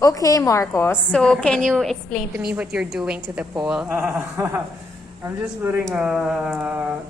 Okay, Marcos. So can you explain to me what you're doing to the pole? I'm just putting a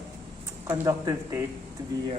conductive tape to be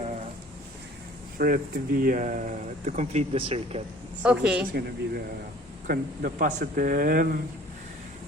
for it to be to complete the circuit. So Okay. this is gonna be the positive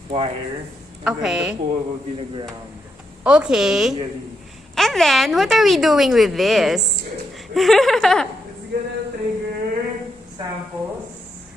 wire, and Okay. then the pole will be the ground. Okay. Really. And then, what are we doing with this? It's gonna trigger samples.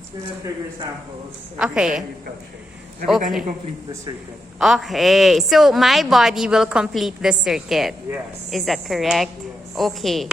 It's gonna trigger samples every Okay. time you touch it. Every time Okay. you complete the circuit. Okay. So my body will complete the circuit. Yes. Is that correct? Yes. Okay.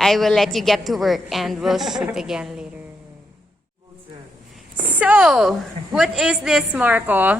I will let you get to work and we'll shoot again later. So, what is this, Marco?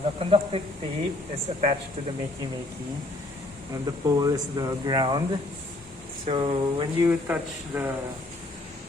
The conductive tape is attached to the makey, and the pole is the ground. So when you touch the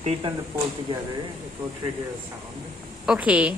tape and the pole together, it will trigger a sound. Okay.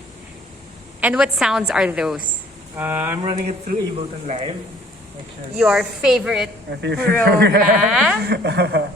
And what sounds are those? I'm running it through Ableton Live, which is Your favorite my favorite program?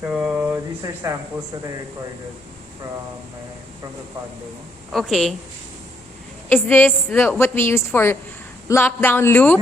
So these are samples that I recorded from the condo. Okay. Is this what we used for lockdown loop?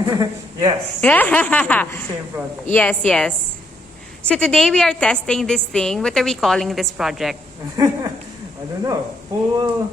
Yes. Yeah. The same project. Yes, yes. So today we are testing this thing. What are we calling this project? I don't know. Pole.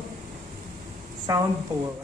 Sound pole.